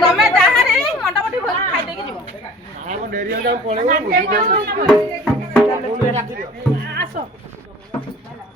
ତମେ ଯାହାରେ ମଣ୍ଡା ମଣ୍ଡି ଭଲ ଖାଇ ଦେଇକି ଯିବ। ଆମ ଡେରି ହଉ ପଳେଇବ। ଆସ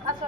ଆସ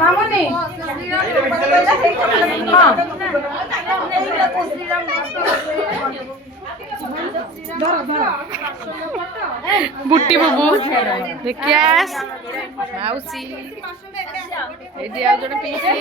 ମାମୁନି बुट्टी बाबू विकास माउसी एडी आ जण पीसी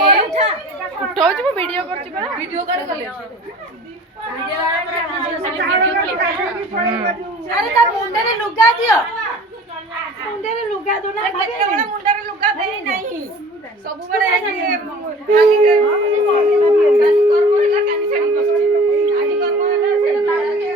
उठाउ छ वीडियो करछि बा वीडियो कर गले अरे तार मुंडे रे लुगा दियो मुंडे रे लुगा दो ना केवल मुंडे रे लुगा देई नहीं सब बेले काली कर्म होला काली छाडी बसछि आज कर्म होला से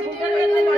मुंडे रे गले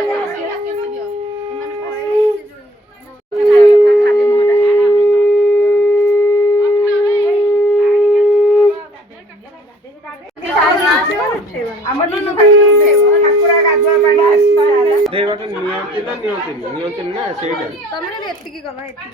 देवाटा नियंत्रण ना नियंत्रण ना सेटा तमने एत्ती की गला एत्ती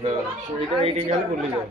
ସେଇଟା ଏଇଠି ଖାଲି ବୁଲି ଯାଉ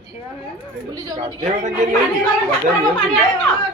ଗାଧେଇବାଟା କିଏ ନେଇକି ଗାଧେଇବା ନିଅନ୍ତିନି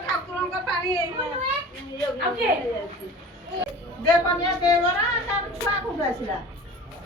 ଠାକୁରଙ୍କ ପାଣି ଓକେ ଦେ ପାନିଆ ଦେବରା ତାର ଛୁଆ କୋଉଠୁ ଆସିଲା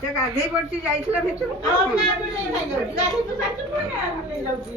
ସେ ଗାଧେଇ ପଡଛି ଯାଇଥିଲା ଭିତରୁ ଆଉ ନା ବି ନେଇ ଯାଉଛି ଗାଧି ତୁ ସାଚୁ ପୁଣି ନେଇ ଯାଉଛି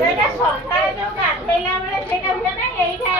ସେଇଟା ସକାଳେ ଯୋଉ ଗାଧେଇଲା ବେଳେ ସେଇଟା ହୁଏ ନା ଏଇଟା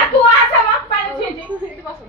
ଆ ତୁ ଆସ ମତ ପାଣି ଛିଞ୍ଚି ସେଠି ବସ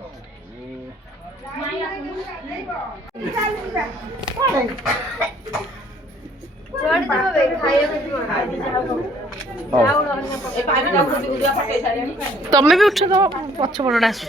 तमे भी उठ दो पछ पड़डा आसु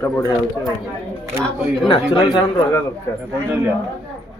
ଟା ବଢିଆ ହଉଛି ନ୍ୟାଚୁରାଲ ସାଉଣ୍ଡ ରହିବା ଦରକାର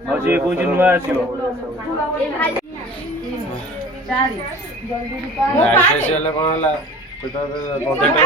ଆଉ ଯିଏ କହୁଛି ନୂଆ ଆସିବ ହେଲେ କଣ ହେଲା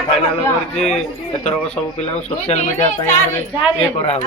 ଫାଇନାଲ କରିଛି ଏଥରକ ସବୁ ପିଲାଙ୍କୁ ସୋସିଆଲ ମିଡିଆ ପାଇଁ ଇଏ କରାହବ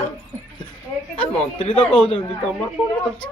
ମନ୍ତ୍ରୀ ତ କହୁଛନ୍ତି ତମର କଣ ଅଛି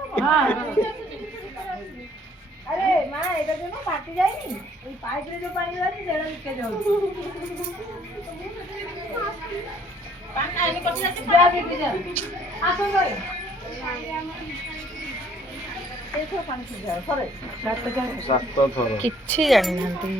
अरे मां एटा जो ना फाटी जाईनी ए पाइप रे जो पानी रहनी सेडा लीकेज होउची पानी आनी कटी जाती जा बेटी जा आसो गए एथो पानी से जा सरे ସାତ ଥର किछि जानि नांती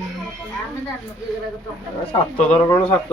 ସାତ ଥର କଣ ସାତ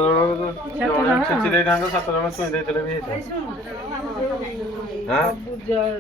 ଜଣ ଛେଚି ଦେଇଥାନ୍ତେ ସାତ ଜଣ ଛୁଇଁ ଦେଇଥିଲେ ବି ହେଇଥାନ୍ତା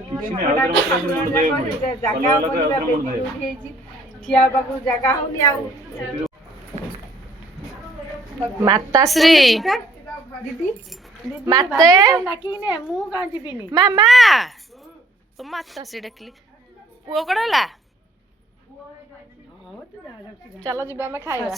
କିଛି ନାହିଁ ଆଉ ଥରେ ମୁଣ୍ଡ ଦେବାକୁ ପଡ଼ିବ ଭଲ ହେଲା ତ ଆଉ ଥରେ ମୁଣ୍ଡ ଦେବ ठिया बाबू जगह होनी आउ माताश्री दीदी माते डाकी ने मु का जीबिनी मामा तो माताश्री डाकली पुओ कोड हला चलो जिबा में खाइबा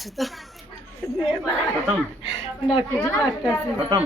खत्म डाकी जी माताश्री खत्म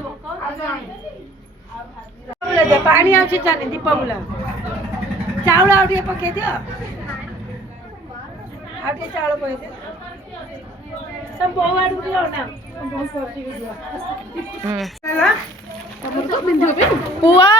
बोला जे पानी आछी जाने दीपा बोला चावल आउटिए पके दियो आगे चावल पके दियो सब बहु आडू दियो ना बहुत करती दियो हला तमर तो बिंदु पे पुआ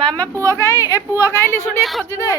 मामा पुआ काई ए पुआ काई लिसु ଟିକେ ଖୋଜି ଦେ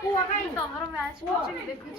पुआ काई तमर मैच कोची देखुछ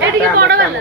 ए ଟିକେ ବଡ वाला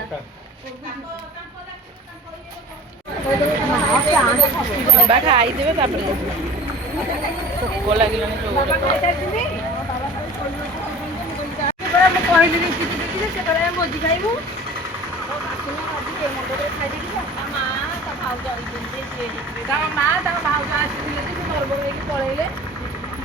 बा खाई देबे तापर को लागिलानी जो कहली देखी से भोजी खाइबू ପଳେଇଲେ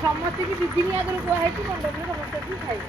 ସମସ୍ତେ କି 2 ଦିନ ଆଗରୁ କୁହାହେଇଛି ମଣ୍ଡପରେ ସମସ୍ତେ ଖାଇବେ।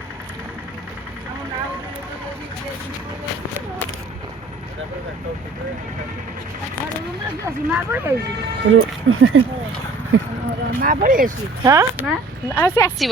ହଁ ସେ ଆସିବ।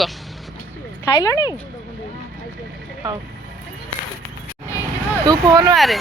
ଖାଇଲଣି? ହଉ ତୁ ଫୋନ ମାରେ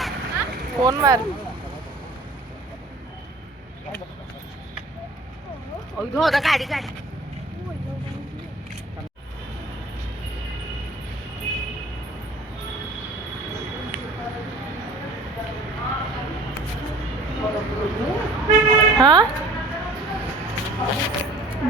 ହଁ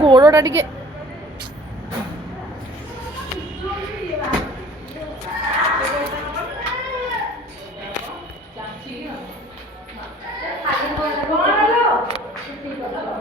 ଗୋଡ଼ଟା ଟିକେ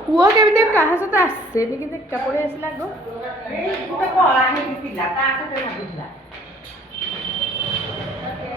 ପୁଅ କେମିତି କାହା ସହିତ ଆସେନି କିନ୍ତୁ ଏକା ପଳେଇ ଆସିଲା ଆଗ।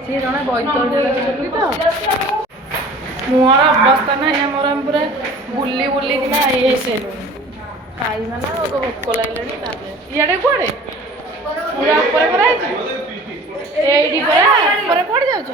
ସିଏ ଜଣେ ବୈତରଣୀ ତ ମୁହଁର ଅବସ୍ଥା ନାହିଁ ଆମର। ଆମେ ପୁରା ବୁଲିକିନା ହେଇସାରିଲୁଣି। ଖାଇବା ନା ଭୋକ ଲାଗିଲାଣି। ତାପରେ ଇଆଡ଼େ କୁଆଡ଼େ ପୁରା ଉପରେ କରାହେଇଛି। ଏଇଠି ପରା ଉପରେ କୁଆଡ଼େ ଯାଉଛ?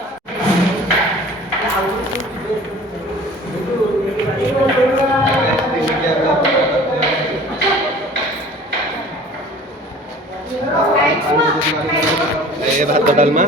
ଭାତ ଡାଲମା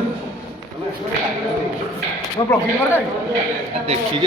ଦେଖିକି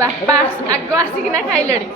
ବାପା ଆଗ ଆସିକିନା ଖାଇଲେଣି।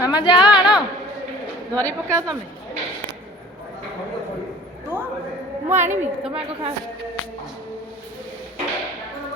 ମାମା ଯାଅ ଆଣ ଧରି ପକାଅ ତମେ। ମୁଁ ଆଣିବି ତମେ ଆଗ ଖାଅ।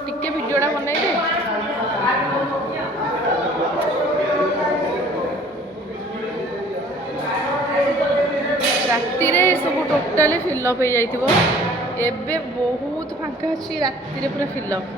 ଟିକେ ଭିଡ଼ିଓଟା ବନେଇଦେ। ରାତିରେ ସବୁ ଟୋଟାଲି ଫିଲ୍ଅପ୍ ହେଇଯାଇଥିବ। ଏବେ ବହୁତ ଫାଙ୍କା ଅଛି। ରାତିରେ ପୁରା ଫିଲ୍ଅପ୍।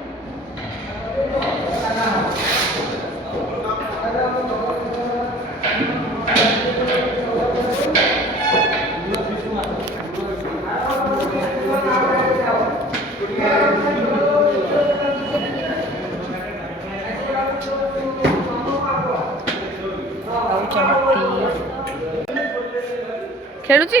ଖେଳୁଛି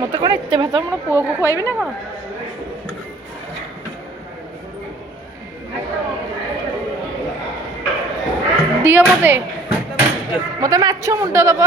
ମତେ କଣ ଏତେ ଭାତ ମୋ ପୁଅକୁ ଖୁଆଇବି ନା କଣ? ଦିଅ ମତେ ମାଛ ମୁଣ୍ଡ ଦବ।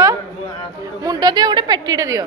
ମୁଣ୍ଡ ଦିଅ ଗୋଟେ ପେଟିଟେ ଦିଅ।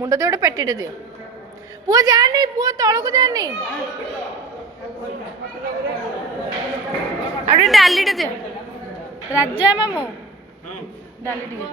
ଗୋଟେ ପେଟିଟେ ଦିଅ। ପୁଅ ଯାଆନି, ପୁଅ ତଳକୁ ଯାଆନି। ଆଉ ଟିକେ ଡାଲିଟେ ଦିଅ। ରାଜା ମାମୁଁ ଡାଲି ଟିକେ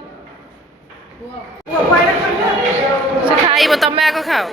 ସେ ଖାଇବ। ତମେ ଆଗ ଖାଅ।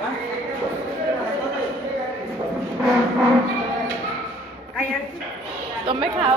ତମେ ଖାଅ।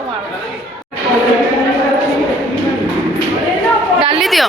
ଡାଲି ଦିଅ।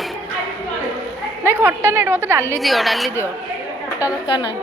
ନାଇଁ ଖଟା ନାଇଁ, ମତେ ଡାଲି ଦିଅ। ଖଟା ଦରକାର ନାହିଁ।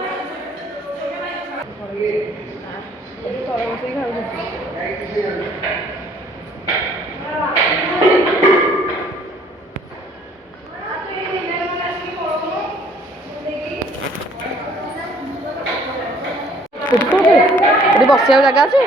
ଏଠି ବସିବାକୁ ଜାଗା ଅଛି?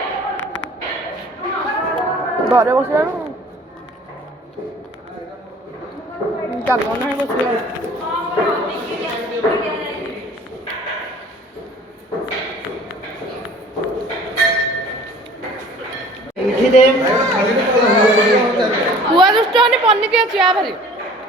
ଘରେ ବସିବାକୁ ଜାଗା ନାହିଁ ବସିବାକୁ। ପୁଅ ଦୁଷ୍ଟ ହନି। ପନିକି ଅଛି ଆ ଭାରି।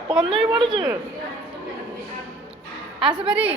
ପନିକି ପଡୁଛି। ଆସ ଭାରି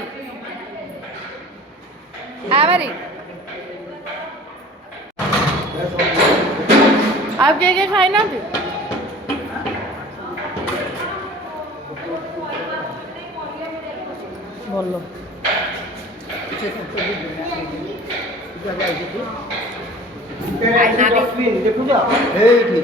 ଆ ଭାରି। ଆଉ କିଏ ଖାଇନାହାନ୍ତି? ଭଲ ଦେଖୁଛ ଏଇଠି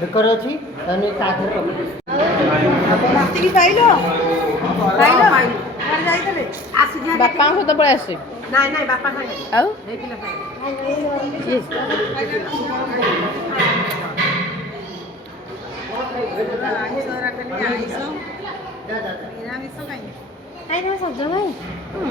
ବେକରେ ଅଛି। ରାତିକି ପାଇଲ ଯାଇଥିଲେ ବାପାଙ୍କ ସହିତ ପଳେଇ ଆସିଛି ନାଇଁ ନାଇଁ ବାପା ଖାଇଲେ ଆଉ ଏଇ ପିଲା ଖାଇଲେ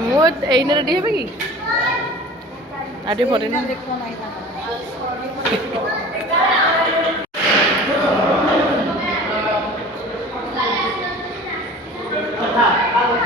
ମୁଁ ଏଇନେ ରେଡି ହେବି କି ଆଉ ଟିକେ ପରେ ନା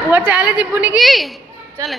ପୁଅ ଚାଲେ ଯିବୁନି କି ଚାଲେ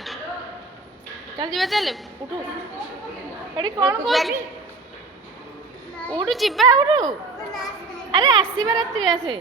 ଚାଲ ଯିବା ଚାଲେ ଉଠୁ ଏଠି କ'ଣ କହୁଛୁ ଉଠୁ ଯିବା ଉଠୁ ଆରେ ଆସିବା ରାତିରେ ଆସେ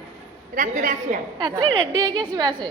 ରାତିରେ ଆସିବା ରାତିରେ ରେଡି ହେଇକି ଆସିବା ଆସେ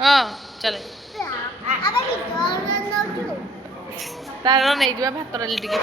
ହଁ ଚାଲେ ତାର ନେଇଯିବା ଭାତ ଡାଲି ଟିକେ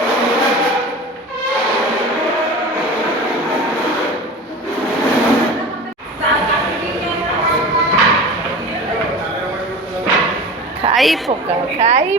ଖାଇ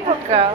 ପକାଅ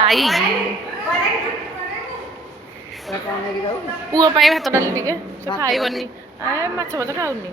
ଆଇ ପୁଅ ପାଇଁ ଭାତ ଡାଲି ଟିକେ ସେ ଖାଇବନି ମାଛ ଫାଛ ଖାଉନି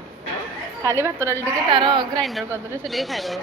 ଖାଲି ଭାତ ଡାଲି ଟିକେ ତାର ଗ୍ରାଇଣ୍ଡର କରିଦେଲେ ସେ ଟିକେ ଖାଇଦେବ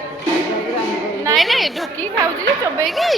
ନାଇଁ ନାଇଁ ଢୋକିକି ଖାଉଛି ଯେ ଚୋବେଇକି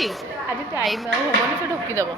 ଆଜି ଟାଇମ୍ ଆଉ ହବନି ସେ ଢୋକି ଦେବ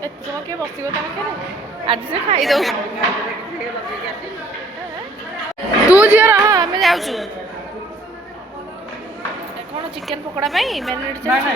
ଏତେ ସମୟ କିଏ ବସିବ ତା ପାଖରେ ଆଜି ସେ ଖାଇଦେଉ ତୁ ଝିଅ ରହ ଆମେ ଯାଉଛୁ କ'ଣ ଚିକେନ୍ ପକୋଡ଼ା ପାଇଁ ମ୍ୟାରିନେଟ୍ ଚାଲିଛି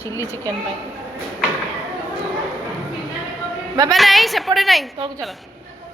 ଚିଲି ଚିକେନ୍ ପାଇଁ ବାବା ନାଇଁ ସେପଟେ ନାଇଁ ତଳକୁ ଚାଲ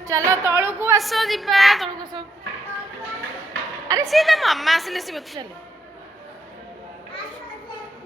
ଚାଲ ତଳକୁ ଆସ ଯିବା ତଳକୁ ଆସ ଆରେ ସିଏ ତା ମାମା ଆସିଲେ ସିଏ ବୋଧେ ଚାଲେ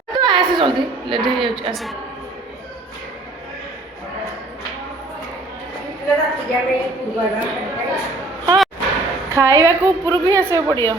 ତୁ ଆସେ ଜଲ୍ଦି ଲେଟ୍ ହେଇଯାଉଛି ଆସେ ହଁ ଖାଇବାକୁ ଉପରକୁ ହିଁ ଆସିବାକୁ ପଡ଼ିବ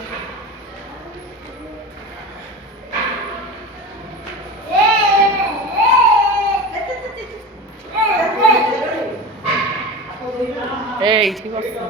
ଏଇଠି ବସ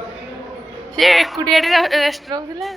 ସେ ଏକୁଟିଆ ରେଷ୍ଟ ରହୁଥିଲା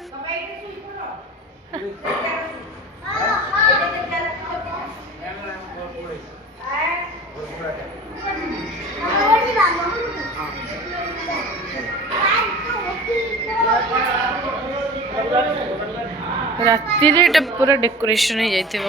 ରାତିରେ ଏଇଟା ପୁରା ଡେକୋରେସନ୍ ହେଇଯାଇଥିବ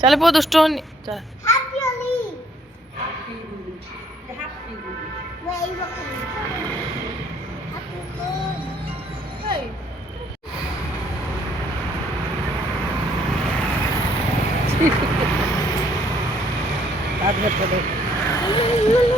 चल बहुत दुष्ट होनी चल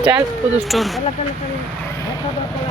चल बहुत दुष्ट होनी